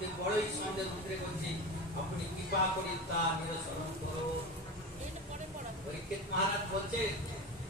মধ্যে বড়ই সন্দেহ উঠে বলছি, আপনি কৃপা করে তা নিরসন করো। পরীক্ষিত মহারাজ বলছে,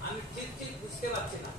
আমি ঠিক ঠিক বুঝতে পারছি না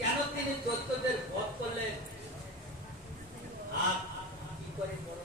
কেন তিনি দৈত্যদের বধ করলেন আর কি করে বড়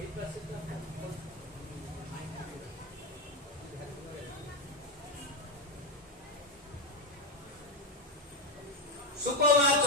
এই প্রশ্ন सुपवाच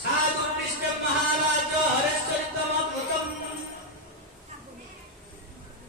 साधु पृष्ठ महाराज हरेश्वरितमद्भुतम्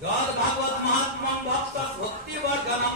जद भागवत महात्मा भक्त भक्ति वर्धनम।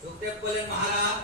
सुखदेव बोले, महाराज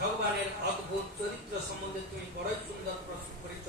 भगवाনের অদ্ভুত চরিত্র সম্বন্ধে তুমি বড়ই সুন্দর প্রশ্ন করেছ,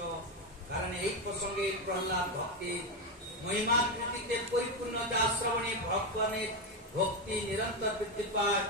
কারণ এই প্রসঙ্গে প্রহ্লাদ ভক্তি মহিমা কৃতিতে পরিপূর্ণ যা শ্রবণে ভগবানের ভক্তি নিরন্তর বৃদ্ধি পায়।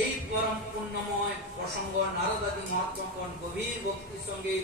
এই পরম পুণ্যময় প্রসঙ্গ নারদাদি মহাত্মাগণ গভীর ভক্তির সঙ্গে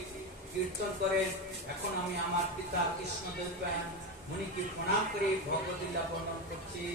কীর্তন করেন। এখন আমি আমার পিতা কৃষ্ণদেবরায়ণ মুনিকে প্রণাম করে ভগবদ্গীতা বর্ণন করছি।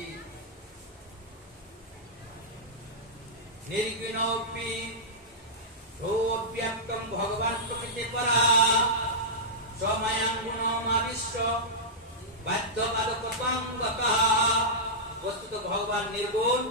নির্গুণোপি রোপ্যাক্তম ভগবান প্রকৃতি পরা স্বময়াং গুণমাবিশ্য বাধ্যবাদকতাং গতঃ। বস্তুত ভগবান নির্গুণ,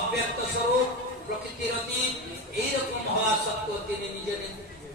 অব্যক্ত স্বরূপ, প্রকৃতির অতীত। এইরকম হওয়া সত্ত্বেও তিনি নিজ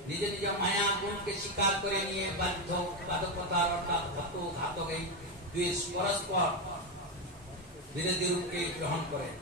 নিজ মায়া গুণকে স্বীকার করে নিয়ে বাধ্য বাধকতার অর্থাৎ ঘাতক এই দুই পরস্পর বিরোধী রূপকে গ্রহণ করেন।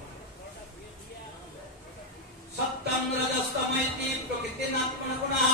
সত্যম রজস্তমৈতি প্রকৃতিনাত্মনগুণা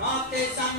ন তেষাং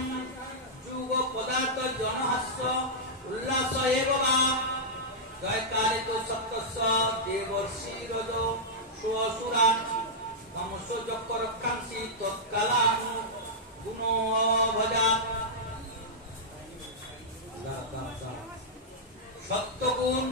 যুগ পদার্থ জনহাস্য উল্লাস এব বা। জয়কারিত সপ্তস্য দেবর্ষি রজ সুঅসুরা তমস যক্ষ রক্ষাংসি তৎকালানু গুণ ভজা। সত্যগুণ,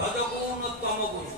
রজগুণ ও তমগুণ,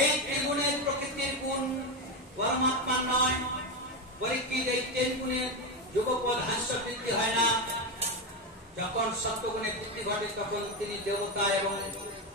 এই ত্রিগুণের প্রকৃতির গুণ পরমাত্মা নয়। পরীক্ষিত এই তিন গুণের যুগপদ হাস্য বৃদ্ধি হয় না। যখন সত্যগুণের বৃদ্ধি ঘটে তখন তিনি দেবতা এবং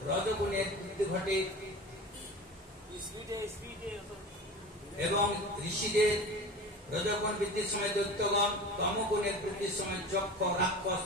রজগুণের বৃদ্ধি ঘটে এবং ঋষিদের। রজগুণ বৃদ্ধির সময় দৈত্যগণ, তমগুণের বৃদ্ধির সময় যক্ষ রাক্ষস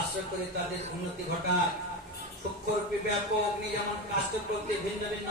আশ্রয় করে তাদের উন্নতি ঘটায়। সূক্ষ্মরূপে ব্যাপক অগ্নি যেমন কাষ্ঠ প্রকৃতি ভিন্ন ভিন্ন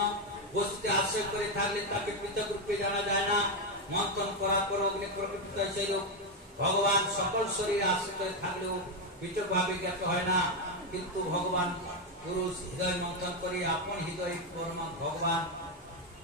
বস্তুতে আশ্রয় করে থাকলে তাকে পৃথক রূপে জানা যায় না। মন্থন করার পর অগ্নি প্রকৃত সেইরূপ ভগবান সকল শরীরে আশ্রয় করে থাকলেও পৃথক ভাবে জ্ঞাত হয় না। কিন্তু ভগবান পুরুষ হৃদয় মন্থন করে আপন হৃদয় পরমা ভগবান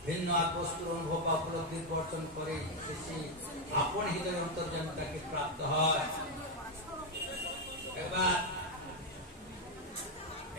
ভিন্ন আর বস্তুর অনুভব বা উপলব্ধির বর্জন করে শেষে আপন হৃদয় অন্তর্যামী তাকে প্রাপ্ত হয়। এবার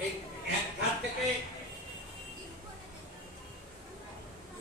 এই এক ধার থেকে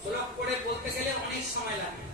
শ্লোক পড়ে বলতে গেলে অনেক সময় লাগে।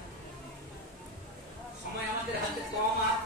সময় আমাদের হাতে কম, আর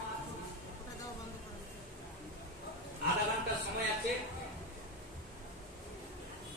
আধা ঘন্টা সময় আছে।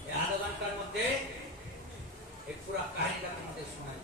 এই আধা ঘন্টার মধ্যে এই পুরা কাহিনীটা আমাদের সময়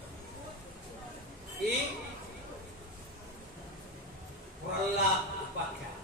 কি প্রহ্লাদ উপাখ্যান।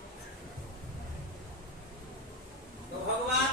তো ভগবান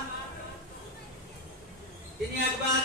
তিনি একবার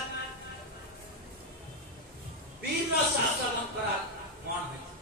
বীর রস আস্বাদন করার মন হয়েছে।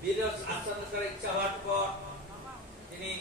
বীর রস আস্বাদন করার ইচ্ছা হওয়ার পর তিনি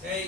সেই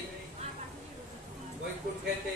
বৈকুণ্ঠেতে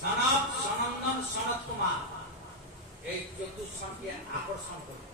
সনৎ, সনন্দন, সনত কুমার এই চতুর্থকে আকর্ষণ করে।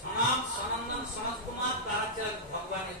সনৎ, সনন্দন, সনত কুমার তারা ছিলেন ভগবানের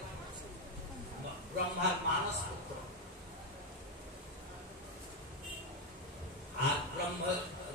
ব্রহ্মার মানস পুত্র। আর ব্রহ্ম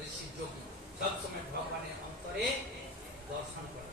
ঋষি যোগী সবসময় ভগবানের অন্তরে দর্শন করে।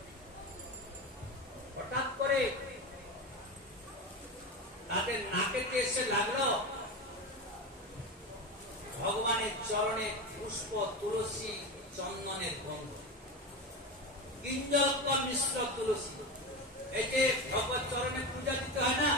হঠাৎ করে তাদের নাকেতে এসে লাগলো ভগবানের চরণে পুষ্প, তুলসী, চন্দনের গন্ধ। কিঞ্জলত্ব মিশ্র তুলসী, এই যে ভগবত চরণে পূজা দিতে হয় না,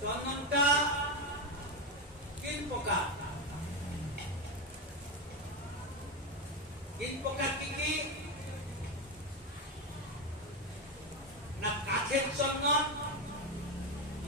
চন্দনটা তিন প্রকার। তিন প্রকার কি কি না? কাঠের চন্দন,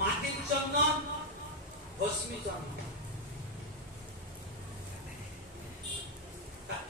মাটির চন্দন, ভস্মী চন্দন।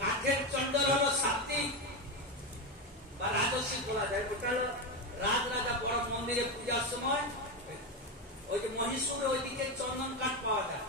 কাঠের চন্দন হলো সাত্বিক বা রাজস্বিক বলা যায়। ওটা হলো রাজরাজা বড় মন্দিরে পূজার সময় ওই যে মহীশূরে ওইদিকে চন্দন কাঠ পাওয়া যায়।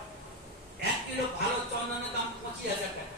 1 কিলো ভালো চন্দনের দাম 25,000 টাকা।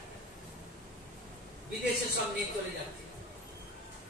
বিদেশে সব নিয়ে চলে যাচ্ছে।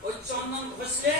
ওই চন্দন ঘষলে,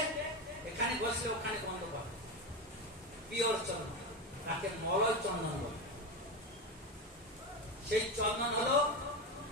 এখানে ঘষলে ওখানে গন্ধ পাবে। পিওর চন্দন, তাকে মলয় চন্দন বলে। সেই চন্দন হলো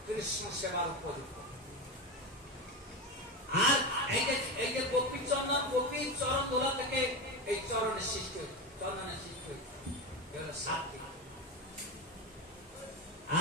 কৃষ্ণ সেবার উপযুক্ত। আর এই যে গোপী চন্দন, গোপী চরণ দোলা থেকে এই চরণের সৃষ্টি হয়েছে, চন্দনের সৃষ্টি হয়েছে। এগুলো সাত্বিক।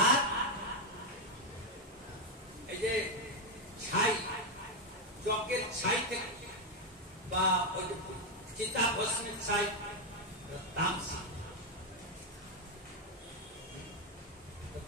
আর এই যে ছাই, চকের ছাই থেকে বা ওই যে চিতা ভস্মের ছাই, তামসিক।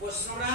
প্রশ্নটা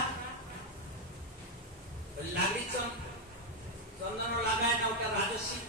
লাগি চন্দন লাগায় না, ওটা রাজস্বিক।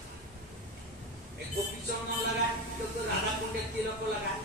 এই গোপী চন্দন লাগায়, কেউ তো রাধা কুণ্ডের তিলক লাগায়।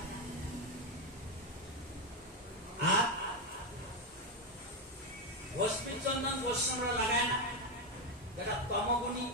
আর ভস্মী চন্দন বৈষ্ণবরা লাগায় না, যেটা তমগুণী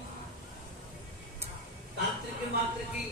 তান্ত্রিক মান্ত্রিকী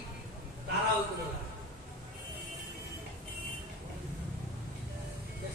তারা ওইগুলো লাগায়।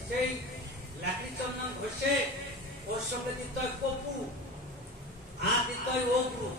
সেই লাকড়ি চন্দন ঘষে ওর সঙ্গে দিতে হয় কপু আর দিতে হয় অগ্রু,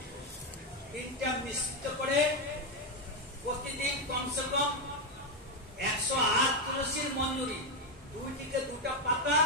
তিনটা মিশ্রিত করে প্রতিদিন কমসে কম 108 তুলসীর মঞ্জুরি, দুই দিকে দুটা পাতা,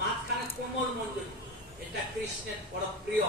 মাঝখানে কোমল মঞ্জুরি। এটা কৃষ্ণের বড় প্রিয়।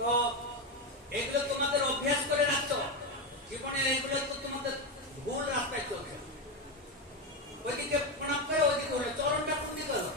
তো এগুলো তোমাদের অভ্যাস করে রাখছো জীবনে। এগুলো তো তোমাদের ভুল রাস্তায় চলছে। ওইদিকে প্রণাম করে ওইদিকে হলো, চরণটা কোন দিকে হলো?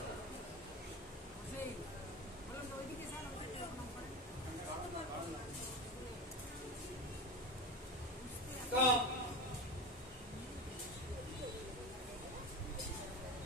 তো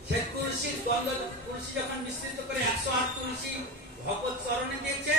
সে তুলসীর গন্ধ, তুলসী যখন মিশ্রিত করে 108 তুলসী ভগবত চরণে দিয়েছে,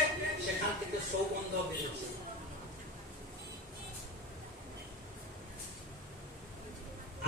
সেখান থেকে সৌগন্ধ বেরোচ্ছে।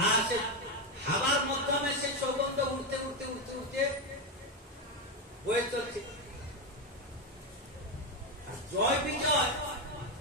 আর সে হাওয়ার মাধ্যমে সে সৌগন্ধ উঠতে উঠতে উঠতে উঠতে বয়ে চলছে। জয় বিজয়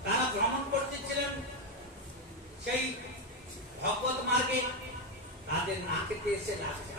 তারা ভ্রমণ করতেছিলেন সেই ভগবত মার্গে, তাদের নাকেতে এসে লাগছে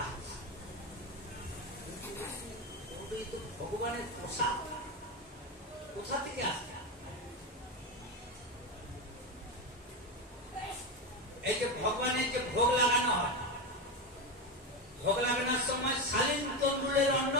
ভগবানের প্রসাদ কোথা থেকে আসছে? এই যে ভগবানের যে ভোগ লাগানো হয়, ভোগ লাগানোর সময় শালীন তন্ডুলের অন্ন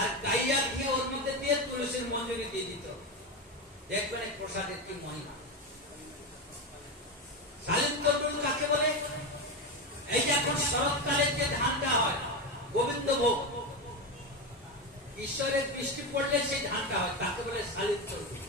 আর গাইয়া ঘি ওর মধ্যে দিয়ে তুলসীর মঞ্জুরি দিয়ে দিত। দেখবেন এই প্রসাদের কি মহিমা। শালীন তন্ডুল কাকে বলে? এই যে এখন শরৎকালের যে ধানটা হয় গোবিন্দ ভোগ, ঈশ্বরের দৃষ্টি পড়লে সেই ধানটা হয়, তাকে বলে শালীন তন্ডুল।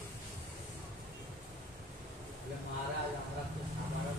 মহারাজ আমরা তো সাধারণ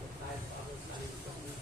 কোথায় পাবো শালীন তন্ডুল?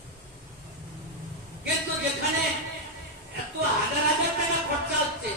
কিন্তু যেখানে এত হাজার হাজার টাকা খরচা হচ্ছে,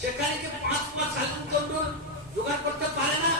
সেখানে কি 5 মাস শালীন তন্ডুল জোগাড় করতে পারে না?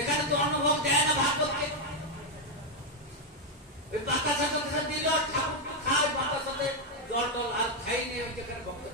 এখানে তো অনুভব দেয় না ভাগবতকে। ওই বাতাসা কথা দিল, ঠাকুর খায় বাতাসাতে জল টল আর খাই নিয়ে যেখানে ভক্ত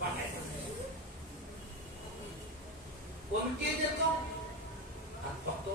পাঠায় কমিটি যেত আর ভক্ত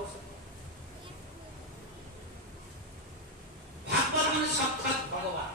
ভাগবত মানে সাক্ষাৎ ভগবান।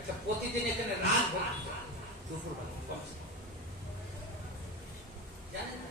একটা প্রতিদিন এখানে রাত দুপুর জানেন না,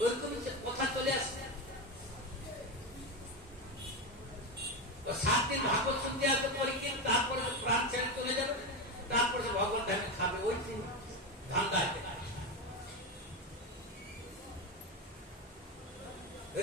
ওইরকম কথা চলে আসছে। 7 দিন ভাগবত শুনতে আসবে পরে, কিন্তু তারপরে প্রাণ ছেড়ে চলে যাবে, তারপরে ভগবান ধামে খাবে। ওই দিন ধান্দায়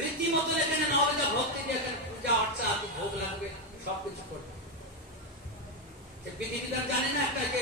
রীতিমতো এখানে নবদা ভক্তি দিয়ে এখানে পূজা অর্চা আদি ভোগ লাগবে, সবকিছু করবে। বিধি বিধান জানে না, একটা যে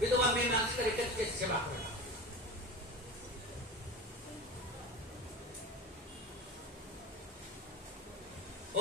বিধবা মেয়ে মানুষকে রেখে সেবা করে।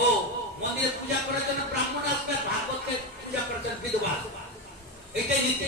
ও মন্দিরে পূজা করার জন্য ব্রাহ্মণ আসবে, ভাগবতকে পূজা করার জন্য বিধবা আসবে। এটাই নীতি।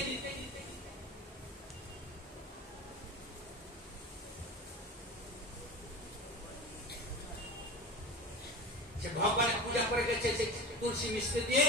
সে ভগবানের পূজা করে গেছে সে তুলসী মিষ্টি দিয়ে,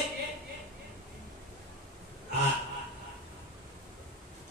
আর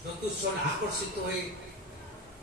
চতুর্শন আকর্ষিত হয়ে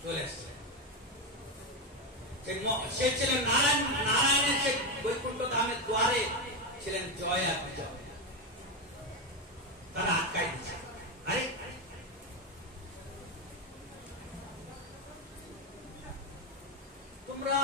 চলে এসছে। সে ছিলেন নারায়ণের সে বৈকুণ্ঠ ধামের দ্বারে ছিলেন জয় আর বিজয়। তারা আটকাই দিচ্ছে। আরে তোমরা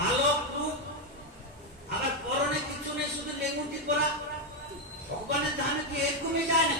ভালো রূপ, আবার পরনে কিছু নেই, শুধু লেগুটি করা, ভগবানের ধামে কি এরকমই যায় না?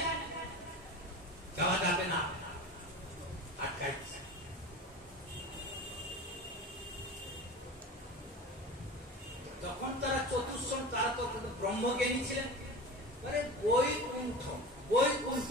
যাওয়া যাবে না, আটকাই দিচ্ছে। তখন তারা চতুর্শন, তারা তো ব্রহ্মজ্ঞানী ছিলেন। বৈকুণ্ঠ, বৈকুণ্ঠ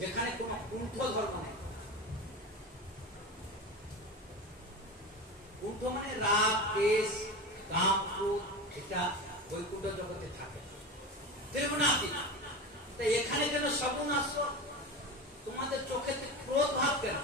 যেখানে কোন কুণ্ঠ ধর্ম নেই। কুণ্ঠ মানে রাগ, দেশ, কাম, ক্রোধ, এটা বৈকুণ্ঠ জগতে থাকে। এখানে যেন সগুণ আসলো, তোমাদের চোখে ক্রোধ ভাব কেন?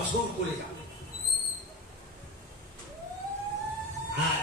অসুর বলে যাবে। আর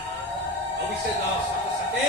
অভিষেক দেওয়ার সাথে সাথে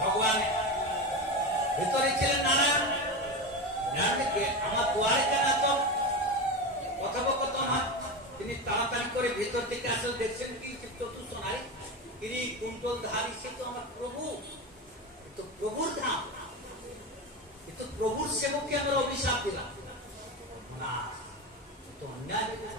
ভগবান ভেতরে ছিলেন নারায়ণ। নারায়ণকে আমার দুয়ারে কেন তো কথোপকথন হয়, তিনি তাড়াতাড়ি করে ভেতর থেকে আসলে দেখছেন কি চতুর্শন, আরে তিনি কুণ্ডল ধারী, সে তো আমার প্রভু, তো প্রভুর ধাম, কিন্তু প্রভুর সেবককে আমরা অভিশাপ দিলাম না, তো অন্যায় হয়ে গেল।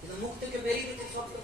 কিন্তু মুখ থেকে বেরিয়ে গেছে শব্দ।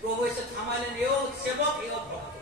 প্রভু এসে থামাইলেন, এও সেবক, এও ভক্ত,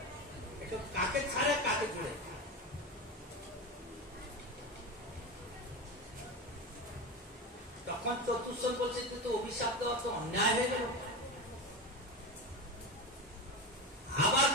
এটা কাকে ছাড়ে কাকে জুড়ে। তখন চতুর্শন বলছে তো অভিশাপ দেওয়া তো অন্যায় হয়ে গেল। আবার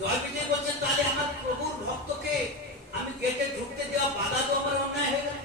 জয় বিজয় বলছেন, তাহলে আমার প্রভুর ভক্তকে আমি গেটে ঢুকতে দেওয়া বাধা তো আমার অন্যায় হয়ে গেল।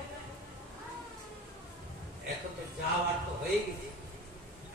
এখন তো যাওয়ার তো হয়ে গেছে,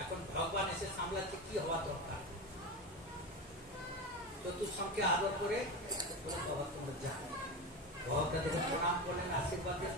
এখন ভগবান এসে সামলাচ্ছে, কি হওয়া দরকার। চতুর্শনকে আদর করে বাবা তোমরা যাও, ভগবান প্রণাম করলেন, আশীর্বাদ দেন।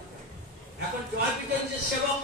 এখন জয় বিজয় যে সেবক,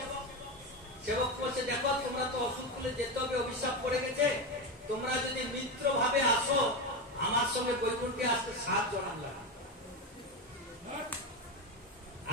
সেবক বলছে, দেখো তোমরা তো অসুখ খুলে যেতে হবে, অভিশাপ পড়ে গেছে, তোমরা যদি মিত্র ভাবে আসো আমার সঙ্গে বৈকুণ্ঠে আসতে 7 জন লাগবে,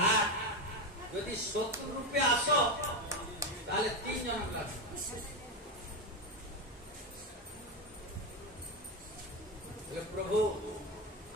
আর যদি শত্রু রূপে আসো তাহলে 3 জন লাগবে। প্রভু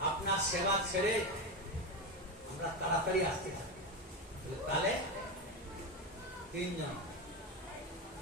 আপনার সেবা ছেড়ে আমরা তাড়াতাড়ি আসতে চাই, তাহলে 3 জন।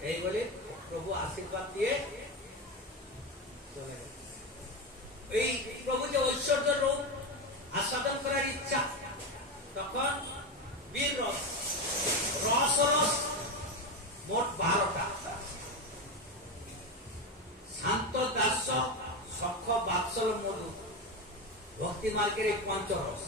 এই বলে প্রভু আশীর্বাদ দিয়ে চলে গেল। এই প্রভু যে ঐশ্বর্য রূপ আস্বাদন করার ইচ্ছা, তখন বীর রস, রস মোট 12টা, শান্ত, দাস্য, সখ্য, বাৎসল্য, মধু, ভক্তি মার্গের এই পঞ্চরস,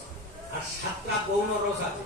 আর 7টা গৌণ রস আছে,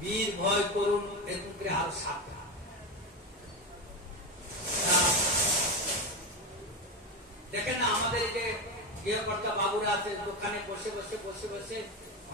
বীর, ভয়, করুণ, এরকম করে আরো 7টা। দেখেন না আমাদের যে গৃহকর্তা বাবুরা আছে, দোকানে বসে বসে বসে বসে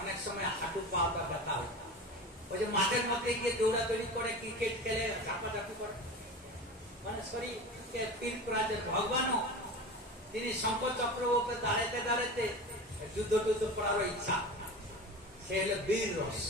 অনেক সময় হাঁটু পাটা ব্যথা হয়, ওই যে মাঠের মধ্যে গিয়ে দৌড়াদৌড়ি করে, ক্রিকেট খেলে, ঝাপাঝাপি করে, মানে শরীরকে পীর করার। ভগবানও তিনি শঙ্কর চক্র দাঁড়াতে দাঁড়াতে যুদ্ধ টুদ্ধ করার ইচ্ছা, সে হলো বীর রস।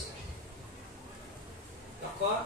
তখন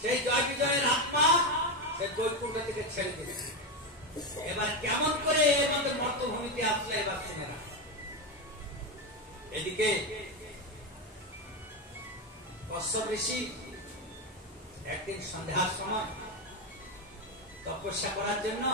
সেই জয় বিজয়ের আত্মা সে বৈকুণ্ঠ থেকে ছেড়ে দিয়েছে। এবার কেমন করে আমাদের মর্তভূমিতে আসলে এবার শুনে না। এদিকে কশ্যপ ঋষি একদিন সন্ধ্যার সময় তপস্যা করার জন্য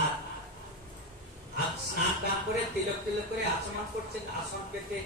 আর স্নান টান করে তিলক তিলক করে আসমান করছেন, আসন পেতে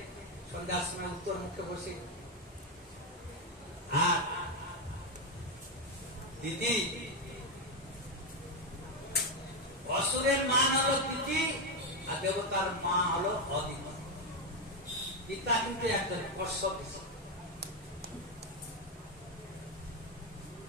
সন্ধ্যার সময় উত্তর মুখে বসে। আর দিদি, অসুরের মা হলো দিদি, আর দেবতার মা হলো অদিতি। পিতা কিন্তু একজন কশ্যপ ঋষি।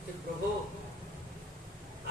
প্রভু,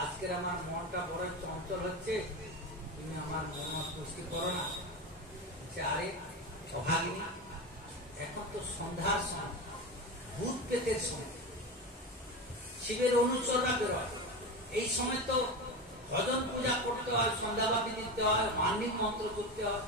আজকের আমার মনটা বড় চঞ্চল হচ্ছে, তুমি আমার মন পুষ্টি করো না। আরে অভাগিনী, এখন তো সন্ধ্যার সময়, ভূত পেতের সময়, শিবের অনুচররা বেরোয়। এই সময় তো ভজন পূজা করতে হয়, সন্ধ্যাবাতি দিতে হয়, মান্নিক মন্ত্র করতে হয়।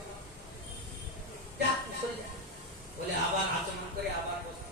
বলে আবার আচরণ করে আবার বসে,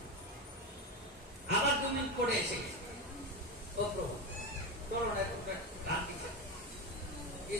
আবার 2 মিনিট পরে এসে গেছে। ও প্রভু, চলো না,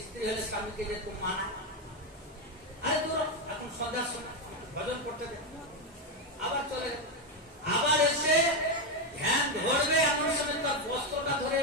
স্ত্রী হলে স্বামীকে যে তুমি মানা, আরে দূর, এখন সন্ধ্যার সময় ভজন করতে দে। আবার চলে, আবার এসে ধ্যান ধরবে, এমন সময় তার বস্ত্রটা ধরে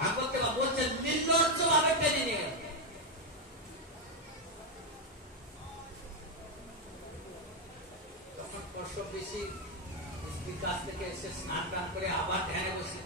ভাগবত বলছে নির্লজ্জ ভাবে টেনে নিয়ে গেল। তখন কষ্ট বেশি, স্ত্রীর কাছ থেকে এসে স্নান টান করে আবার ধ্যানে বসে,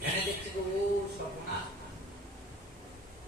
ধ্যানে দেখছে ও সর্বনাশ,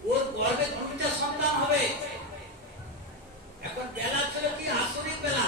ওর গর্ভে 2টা সন্তান হবে। এখন বেলা ছিল কি আসরিক বেলা,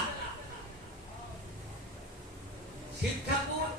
শিব ঠাকুর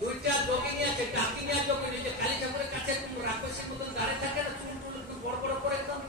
2টা যোগিনী আছে, ডাকিনী আর যোগিনী, যে কালী ঠাকুরের কাছে রাক্ষসের মতন দাঁড়িয়ে থাকে না, চুল টুল একটু বড় বড় করে, একদম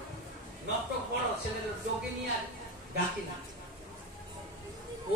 নকটক বড় ছেলের যোগিনী আর ডাকিনী।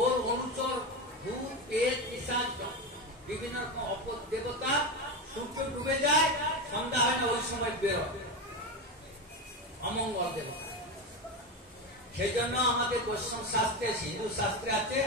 ওর অনুচর ভূত পেট পিশাচ বিভিন্ন রকম অপর দেবতা, সূর্য ডুবে যায়, সন্ধ্যা হয় না, ওই সময় বেরোয় অমঙ্গল দেবতা। সেই জন্য আমাদের বৈষ্ণব শাস্ত্রে, হিন্দু শাস্ত্রে আছে,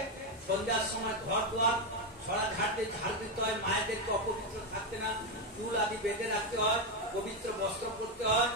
সন্ধ্যার সময় ঘর দুয়ার ছড়া ঝাড়তে ঝাড় দিতে হয়, মায়েদেরকে অপবিত্র থাকতে না, চুল আদি বেঁধে রাখতে হয়, পবিত্র বস্ত্র পরতে হয়,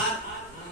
আর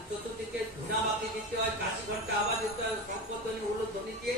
চতুর্দিকে ধূনাবাতি দিতে হয়, কাশি ঘন্টা আওয়াজ দিতে হয়, শঙ্করধ্বনি উলুধ্বনি দিয়ে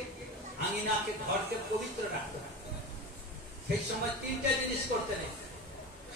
আঙিনাকে ঘরকে পবিত্র রাখতে হয়। সেই সময় 3টা জিনিস করতে নেই,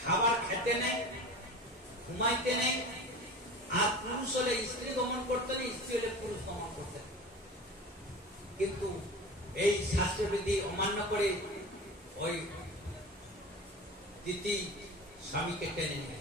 খাবার খেতে নেই, ঘুমাইতে নেই, আর পুরুষ হলে স্ত্রী গমন করতে নেই, স্ত্রী হলে পুরুষ গমন করতে নেই। কিন্তু এই শাস্ত্রবিধি অমান্য করে ওই দিতি স্বামীকে টেনে নিয়ে,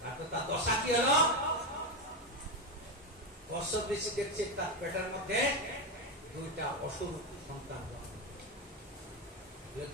তারপর তার দশা কি হলো, কশ্যপ ঋষি দেখছে তার পেটের মধ্যে 2টা অসুর সন্তান,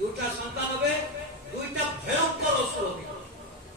2টা সন্তান হবে, 2টা ভয়ঙ্কর অসুর হবে।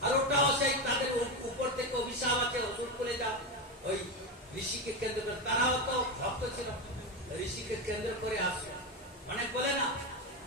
আর ওটাও সেই তাদের উপর থেকে অভিশাপ আছে, অসুর করে যাও। ওই ঋষিকে কেন্দ্র করে, তারাও তো ভক্ত ছিল, ঋষিকে কেন্দ্র করে আসে, মানে বলে না,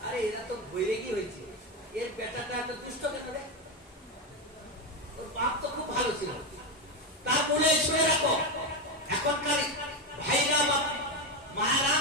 আরে এরা তো বৈরাগী হয়েছে, এর বেটাটা এত দুষ্ট কেন রে, ওর বাপ তো খুব ভালো ছিল। তার মনে শুনে রাখো, এখনকার ভাইরা বা মায়েরা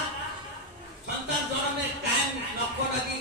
সন্তান জন্মের টাইম নক্ষত্রাদি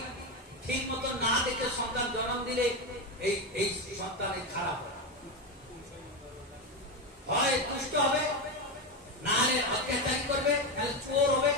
ঠিক মতো না দেখে সন্তান জন্ম দিলে এই সন্তানের খারাপ হয়, দুষ্ট হবে, নাহলে অত্যাচারী করবে, নাহলে চোর হবে,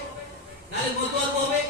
নাহলে মধুয়ার হবে।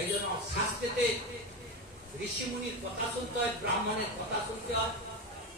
এই জন্য শাস্ত্রেতে ঋষি মুনির কথা শুনতে হয়, ব্রাহ্মণের কথা শুনতে হয়।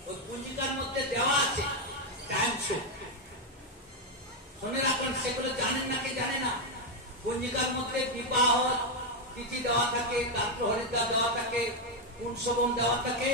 ওই পুঞ্জিকার মধ্যে দেওয়া আছে টাইম শো, শুনে রাখুন, সেগুলো জানেন নাকি জানে না। পঞ্জিকার মধ্যে বিবাহ তিথি দেওয়া থাকে, গাত্র হরিদ্রা দেওয়া থাকে, পুংসবন দেওয়া থাকে,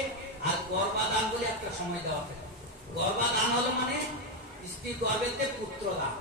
আর গর্ভাধান বলে একটা সময় দেওয়া থাকে। গর্ভাধান হলো মানে স্ত্রী গর্ভেতে পুত্র দান,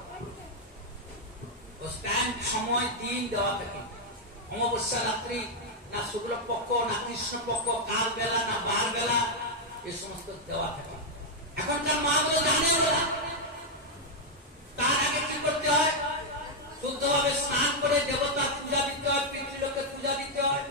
সময় দিন দেওয়া থাকে, অমাবস্যা রাত্রি না শুক্ল পক্ষ না কৃষ্ণ পক্ষ, কাল বেলা না বার বেলা, এই সমস্ত দেওয়া থাকে। এখনকার মাগুলো জানে না। তার আগে কি করতে হয়, শুদ্ধভাবে স্নান করে দেবতার পূজা দিতে হয়, পিতৃলোকের পূজা দিতে হয়,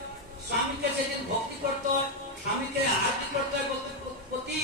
স্বামীকে সেদিন ভক্তি করতে হয়, স্বামীকে আরতি করতে হয়, প্রতি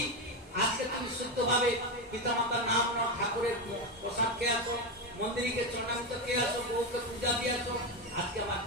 আজকে তুমি শুদ্ধভাবে পিতামাতার নাম নাও, ঠাকুরের প্রসাদ খেয়ে আসো, মন্দিরকে চরণামিত খেয়ে আসো, বউকে পূজা দিয়ে আসো, আজকে আমার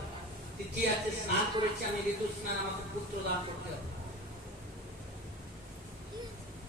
তিথি আছে, স্নান করেছি আমি, ঋতু স্নান, আমাকে পুত্র দান করতে হবে।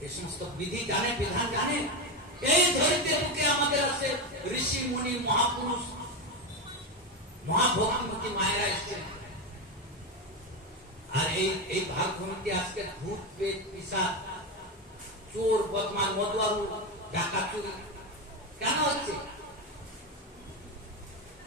এই সমস্ত বিধি জানে, বিধান জানে। এই ধরিতে বুকে আমাদের আছে ঋষি মুনি মহাপুরুষ মহাভক্তিমতী মায়েরা এসছেন। আর এই ভাগভূমিতে আজকে ভূত পেট পিশাচ চোর বদমাশ মদুয়ারু ডাকাতুরি কেন হচ্ছে?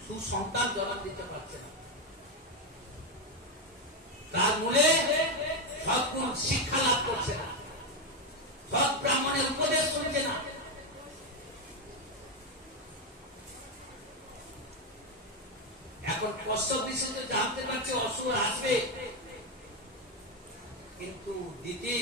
সুসন্তান জন্ম দিতে পারছে না। তার মূলে সদ্গুণ শিক্ষা লাভ করছে না, সৎ ব্রাহ্মণের উপদেশ শুনছে না। এখন কষ্ট দিশে তো জানতে পারছে অসুর আসবে, কিন্তু দিদি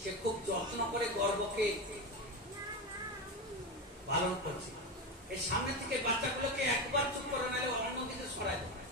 সে খুব যত্ন করে গর্ভকে পালন করছে। এই সামনে থেকে বাচ্চাগুলোকে একবার চুপ করে নালে অন্য কিছু সরাই দেবে,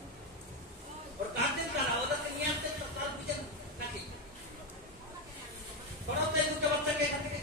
ওর গার্জেন তারা ওদেরকে নিয়ে আসতে তার বুঝে নাকি সরাতে দুটো বাচ্চাকে এখান থেকে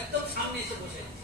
একদম সামনে এসে বসে আছে।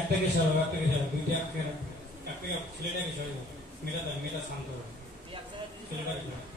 একটাকে সরাবো, একটাকে সরাবো, দুইটা একটাকে ছেলেটাকে সরাবো, মেয়েটা শান্ত হবে, ছেলেটাকে সরাবো।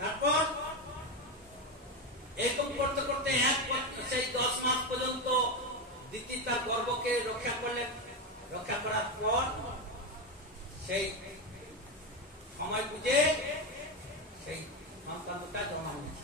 তারপর এরকম করতে করতে সেই 10 মাস পর্যন্ত দিদি তার গর্ভকে রক্ষা করলেন। রক্ষা করার পর সেই সময় বুঝে সেই সন্তানটা জন্ম নিয়েছে।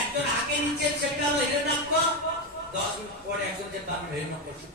একজন আগে নিচে সেটা হলো হিরণ্যাক্ষ, 10 মিনিট পরে একজন যে তার হিরণ্যকশিপ।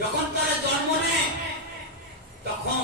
যখন তারা জন্ম নেয় তখন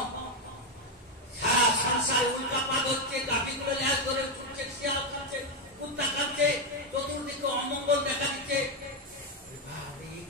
সারা সংসার উল্কাপাত হচ্ছে, গাভীগুলো ল্যাস ধরে উঠছে, শিয়াল খাচ্ছে, কুত্তা খাচ্ছে, চতুর্দিকে অমঙ্গল দেখা দিচ্ছে।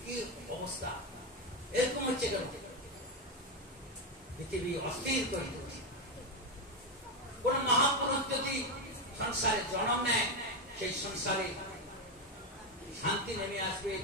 কি অবস্থা, এরকম হচ্ছে কেন? পৃথিবী অস্থির করে দিচ্ছে। কোন মহাপুরুষ যদি সংসারে জন্ম নেয়, সেই সংসারে শান্তি নেমে আসবে,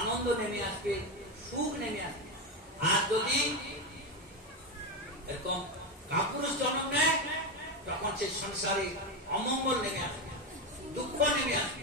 আনন্দ নেমে আসবে, সুখ নেমে আসবে। আর যদি এরকম কাপুরুষ জন্ম নেয়, তখন সেই সংসারে অমঙ্গল নেমে আসবে, দুঃখ নেমে আসবে,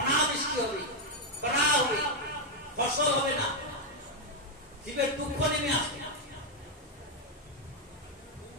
অনাবৃষ্টি হবে, খরা হবে, ফসল হবে না, জীবের দুঃখ নেমে আসবে।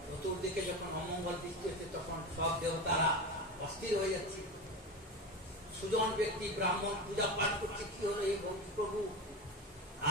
চতুর্দিকে যখন অমঙ্গল বৃষ্টি হচ্ছে, তখন সব দেবতারা অস্থির হয়ে যাচ্ছে। সুজন ব্যক্তি ব্রাহ্মণ পূজা পাঠ করছে, কি হলো এই প্রভু?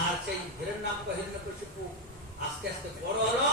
আর সেই হিরণ্যাক্ষ হিরণ্যকশিপু আস্তে আস্তে বড় হলো।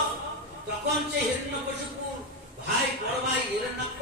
তখন সেই হিরণ্যকশিপুর ভাই, বড় ভাই হিরণ্যাক্ষ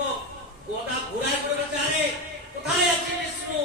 গদা ঘুরায় করে চারে, কোথায় আছে বিষ্ণু?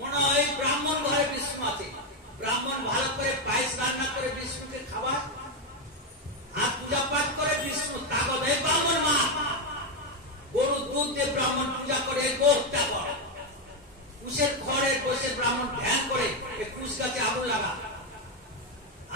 মনে হয় ব্রাহ্মণ ঘরে বিষ্ণু আছে। ব্রাহ্মণ ভালো করে পায়েস রান্না করে বিষ্ণুকে খাবার, আর পূজা পাঠ করে বিষ্ণু তাগদ। এই ব্রাহ্মণ মা গরু দুধ দিয়ে ব্রাহ্মণ পূজা করে, গোহত্যা করে, কুশের ঘরে বসে ব্রাহ্মণ ধ্যান করে, কুশ গাছে আগুন লাগা,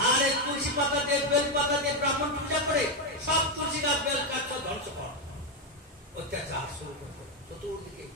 আর এই তুলসী পাতা দিয়ে বেল পাতা দিয়ে ব্রাহ্মণ পূজা করে, সব তুলসী গাছ বেল গাছ ধ্বংস কর, অত্যাচার শুরু করে চতুর্দিকে।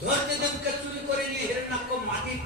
ধরতে দেবকে চুরি করে নিয়ে হিরণ্যাক্ষ মাটির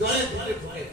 জলে ঢুকে ঢুকে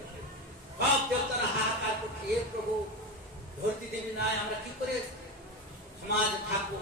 সব দেবতারা হাহাকার করছে, হে প্রভু ধরতি দেবী নাই, আমরা কি করে সমাজ থাকবো?